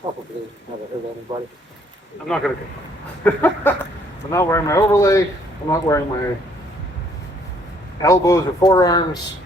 Probably never hurt anybody. I'm not gonna go. I'm not wearing my overlay. I'm not wearing my elbows or forearms.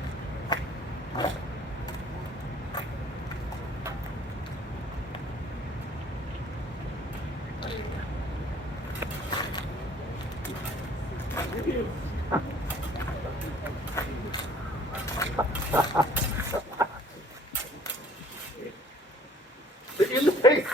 In the face.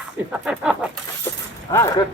Good.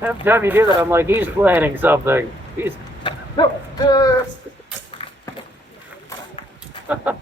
Every time you do that, I'm like, he's planning something. He's. No, just. I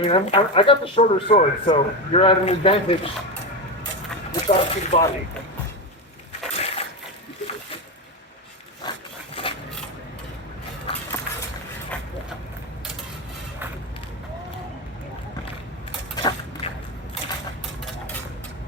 mean, I got the shorter sword, so you're at an advantage without your body.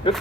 Good.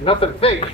Nothing fake.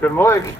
Good morning.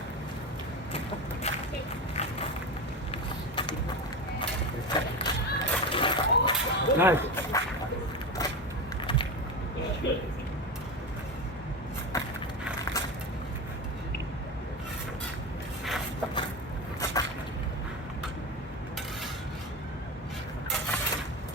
Nice.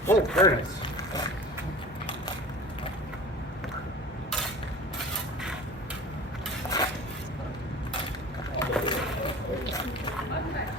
Oh, very nice.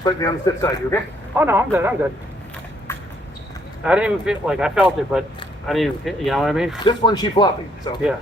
Slightly on the stiff side, you okay? Oh no, I'm good. I'm good. I didn't even feel like I felt it, but I didn't even feel, you know what I mean? This one she floppy, so. Yeah.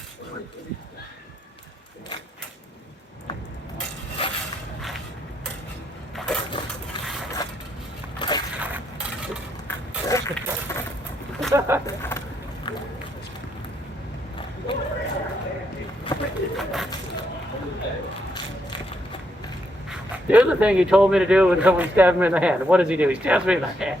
Here's the thing he told me to do when someone stabbed me in the hand. What does he do? He stabs me in the hand.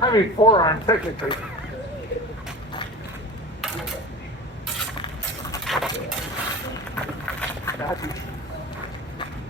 I mean, forearm, technically.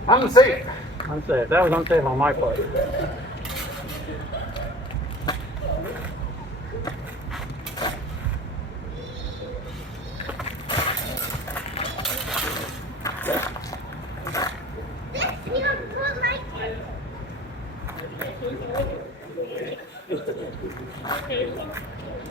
Unsafe. Unsafe. That was unsafe on my part.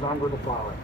Run with the flower.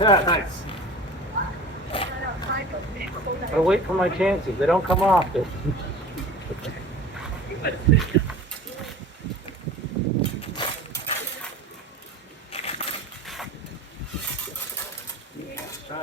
Yeah, nice. I wait for my chances. They don't come often.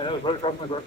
That was right across my door.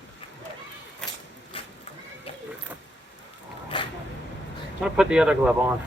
I'm gonna put the other glove on.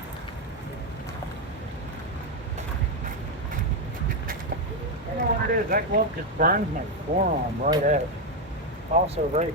I don't know what it is. That glove just burns my forearm right out. Also right.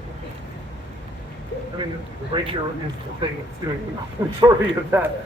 I mean, the Rapier is the thing that's doing the majority of that.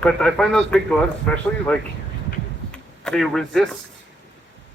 But I find those big gloves, especially, like, they resist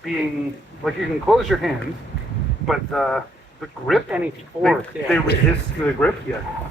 being, like, you can close your hand, but the grip, Any force. they resist the grip, yeah.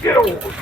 Get over.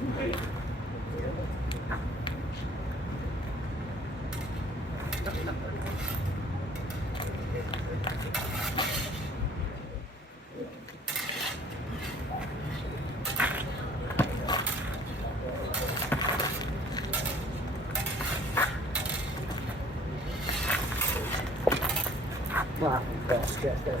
Not the best get there.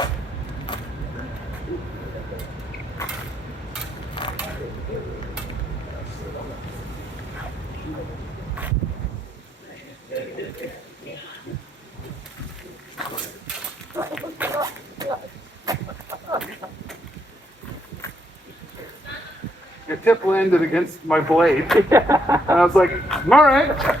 Your tip landed against my blade. And I was like, all right.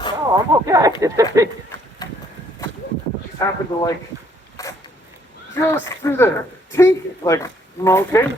Oh, I'm okay. Just happened to like just through there. Tink. Like, I'm okay.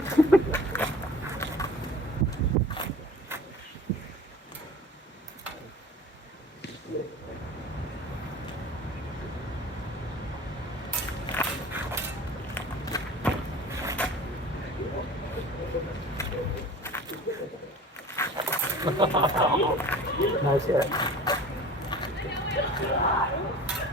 Nice hit.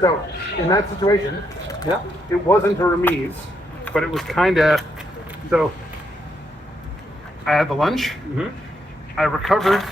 So, in that situation, Yeah. it wasn't a remise, but it was kind of, so I had the lunge, I recovered,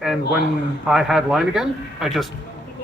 and when I had line again, I just,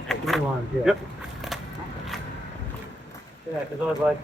Yeah. yep, Yeah, because I was like,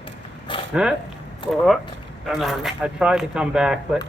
and then I tried to come back, but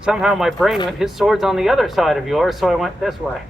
somehow my brain went, his sword's on the other side of yours, so I went this way.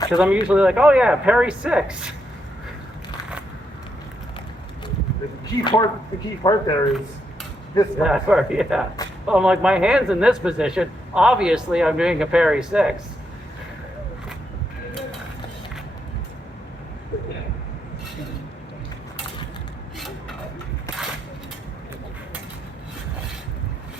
Because I'm usually like, oh yeah, parry 6. the key part there is this. Yeah, yeah. Well, I'm like, my hand's in this position. Obviously, I'm doing a parry 6.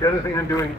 The other thing I'm doing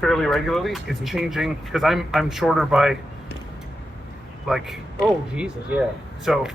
fairly regularly is changing, because I'm shorter by, like, Oh, Jesus, yeah. so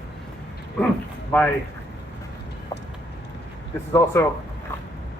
this is also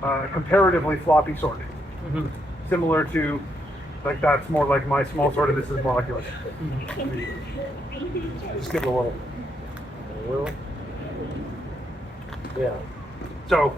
a comparatively floppy sword. Mhm. Similar to, like, that's more like my small sword and this is more like yours. Just give it a little. Yeah. So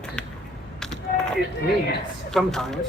it needs sometimes,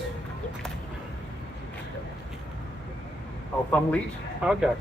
I'll thumb lead Okay.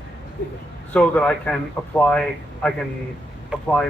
so that I can apply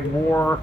more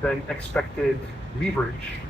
than expected leverage,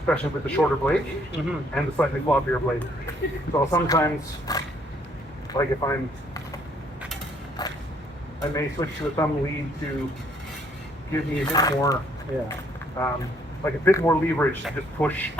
especially with the shorter blade Mhm. and the slightly floppier blade. So sometimes, like if I may switch to a thumb lead to give me a bit more, Yeah. like a bit more leverage to just push.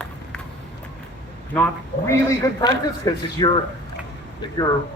Not really good practice, because if you're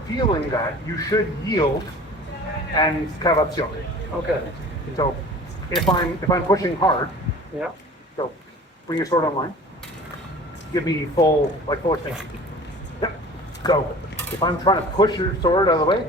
feeling that, you should yield and cavazione. Okay. So if I'm pushing hard, Yeah. so bring your sword online. Give me full extension. Yep. So if I'm trying to push your sword out of the way,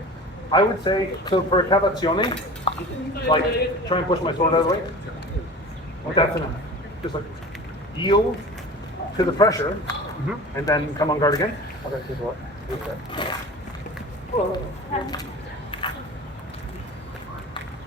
I would say, so for a cavazione, like try and push my sword out of the way. Like that's enough. Just like yield to the pressure, and then come on guard again. Okay, good luck.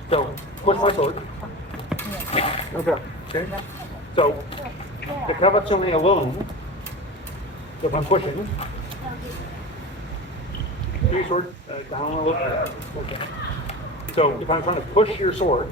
So push my sword. Okay. Okay. So the cavazione alone, so if I'm pushing, your sword down a little. Okay. So if I'm trying to push your sword,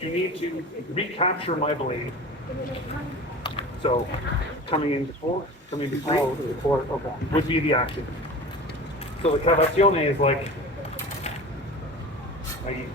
you need to recapture my blade. So coming into 4, coming into 3 Oh, the 4, okay. would be the action. So the cavazione is like, right?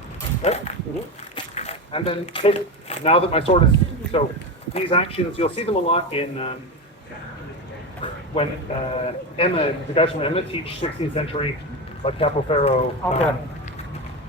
And then hit. Now that my sword is, so these actions, you'll see them a lot in when Emma, the guys from Emma teach 16th century, like Capoferro. Okay.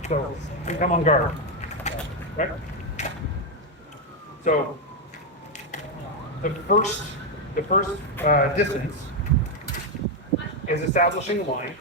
So you come on guard, right? So the first distance is establishing a line.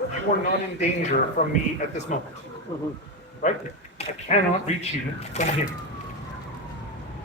You are not in danger from me at this moment, right? I cannot reach you from here.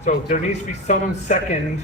So there needs to be some second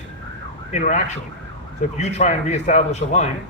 interaction. So if you try and reestablish a line,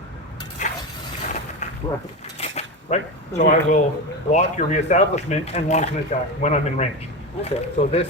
right? So I will block your reestablishment and launch an attack when I'm in range. Okay. So this,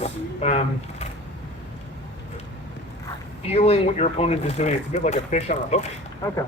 feeling what your opponent is doing, it's a bit like a fish on a hook, Okay.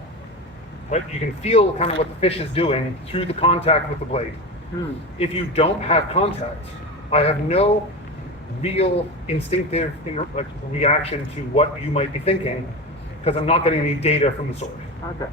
right? You can feel kind of what the fish is doing through the contact with the blade. If you don't have contact, I have no real instinctive reaction to what you might be thinking because I'm not getting any data from the sword. Okay.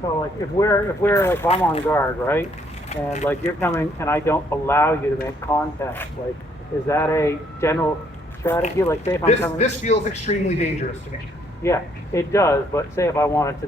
So like if we're like if I'm on guard, right? And like you're coming and I don't allow you to make contact, like is that a general strategy? Like say if I'm coming This feels extremely dangerous to me. Yeah, it does, but say if I wanted to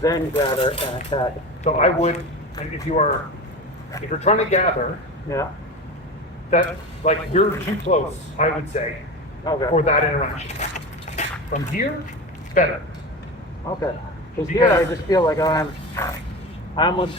then gather and attack. So I would, and if you're trying to gather, Yeah. that like you're too close, I would say, Okay. for that interaction. From here, better. Okay. Because here I just feel like I almost,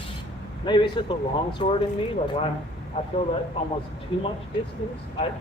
maybe it's just a long sword in me, like I feel that almost too much distance. I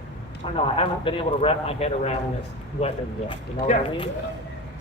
don't know, I haven't been able to wrap my head around this weapon yet, you know what I mean?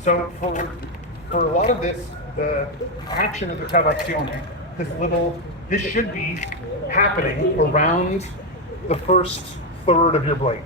So for a lot of this, the action of the cavazione, this should be happening around the first third of your blade.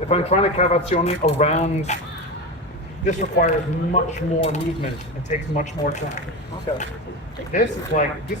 If I'm trying to cavazione around, this requires much more movement and takes much more time. Okay. This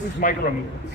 is micro movements.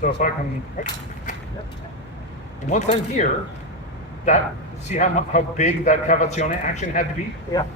So if I can, and once I'm here, see how big that cavazione action had to be? Yeah.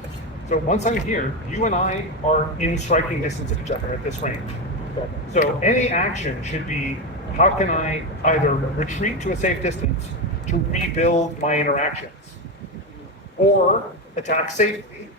So once I'm here, you and I are in striking distance of each other at this range. Okay. So any action should be, how can I either retreat to a safe distance to rebuild my interactions, or attack safely.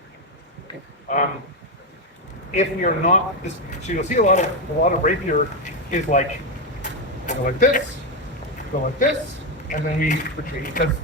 If you're not, so you'll see a lot of Rapier is like, go like this, and then we retreat because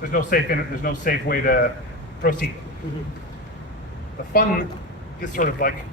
there's no safe way to proceed. The fun, this sort of like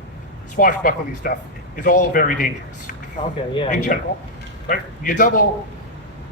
swashbuckling stuff is all very dangerous. Okay, yeah. In general, right? You double,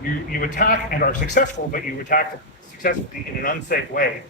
you attack and are successful, but you attack successfully in an unsafe way.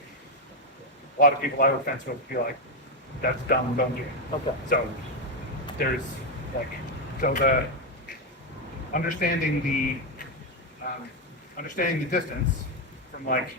A lot of people I would fence with feel like that's dumb, don't do. Okay. So there's the understanding the distance from like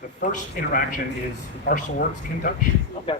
the first interaction is our swords can touch, Okay.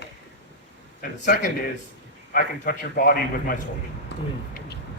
and the second is I can touch your body with my sword.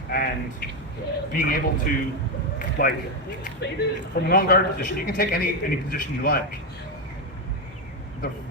And being able to, like, from a non-guard position, you can take any position you like.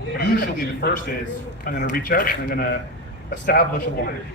Usually the first is, I'm going to reach out and I'm going to establish a line.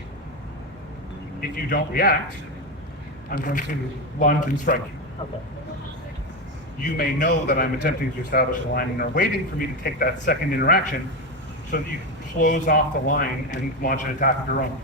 If you don't react, I'm going to lunge and strike you. Okay. You may know that I'm attempting to establish a line and are waiting for me to take that second interaction so that you close off the line and launch an attack of your own.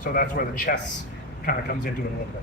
So that's where the chess kind of comes into it a little bit.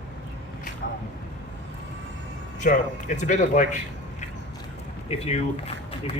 So it's a bit of like, if you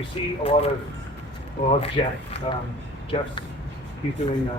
see a lot of Jeff's, he's doing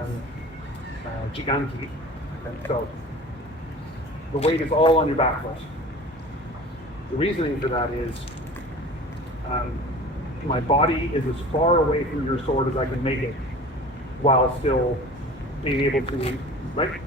Giganti, and so the weight is all on your back foot. The reasoning for that is my body is as far away from your sword as I can make it, while still being able to, right?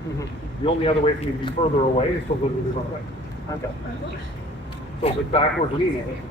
The only other way for me to be further away is to literally run away. Okay. So with backward leaning,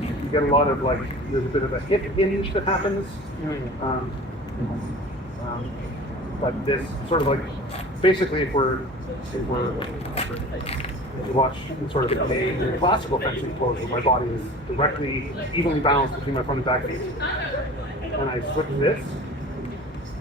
you get a lot of there's a bit of a hip hinge that happens. But this sort of like, basically, if we watch sort of a classical fencing pose where my body is directly evenly balanced between my front and back feet, and I flip this,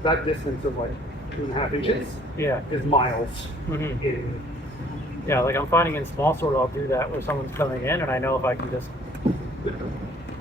that distance of like 2.5 inches Yeah. is miles Mhm. in. Yeah, like I'm finding in small sword, I'll do that where someone's coming in, and I know if I can just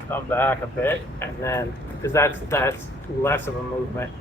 come back a bit, and then because that's less of a movement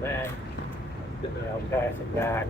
than passing back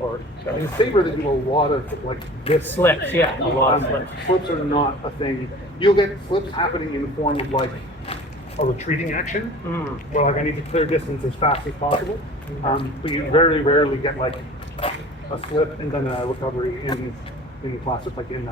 or In saber, they do a lot of like this. slips. Yeah, a lot of slips. Flips are not a thing. You'll get flips happening in the form of like a retreating action, where like I need to clear distance as fast as possible. But you very rarely get like a slip and then a recovery in classic, like in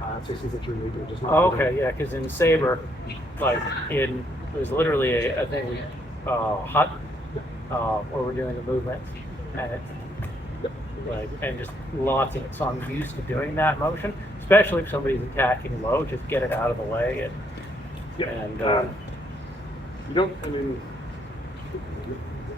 16th century Rapier, just not. Oh, okay, yeah, because in saber, like there's literally a thing we hut where we're doing the movement, and it's like and just lots of it. So I'm used to doing that motion, especially if somebody's attacking low, just get it out of the way and. And you don't. I mean,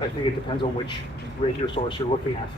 I think it depends on which rapier source you're looking at.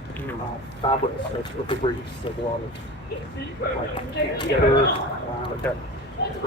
Fabrics, that's what the breeds. There's a lot of like getter. okay.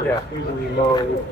Yeah, usually low.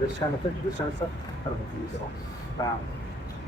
This kind of thing. This kind of stuff. I don't know if you saw.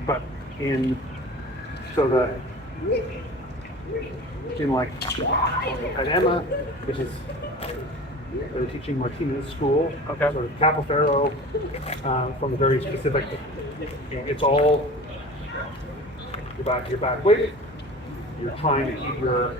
But in like Emma, which is they're teaching Martinez school, Okay. sort of Capoferro, from a very specific. It's all your back weight. You're trying to keep your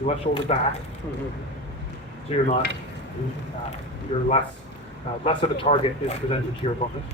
left shoulder back, so you're not. You're less of a target is presented to your opponent,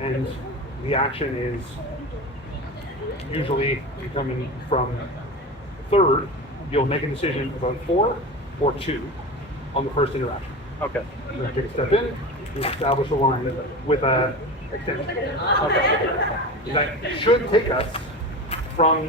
and the action is usually coming from third. You'll make a decision about 4 or 2 on the first interaction. Okay. You're going to take a step in, you establish a line with a extension. Okay. That should take us from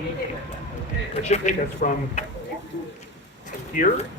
here.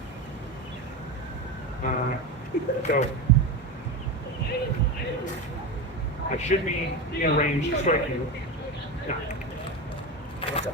So I should be in range to strike you. Yeah. Okay.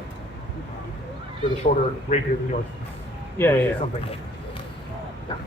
With a shorter rapier than yours. Yeah. Something.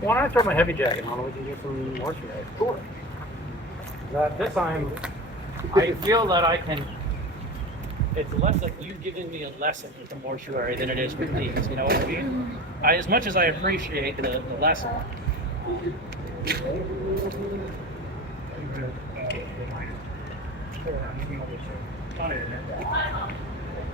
Why don't I throw my heavy jacket on and we can get some more today? Sure. This time, I feel that I can. It's less like you giving me a lesson with the mortuary than it is with these. You know what I mean? As much as I appreciate the lesson.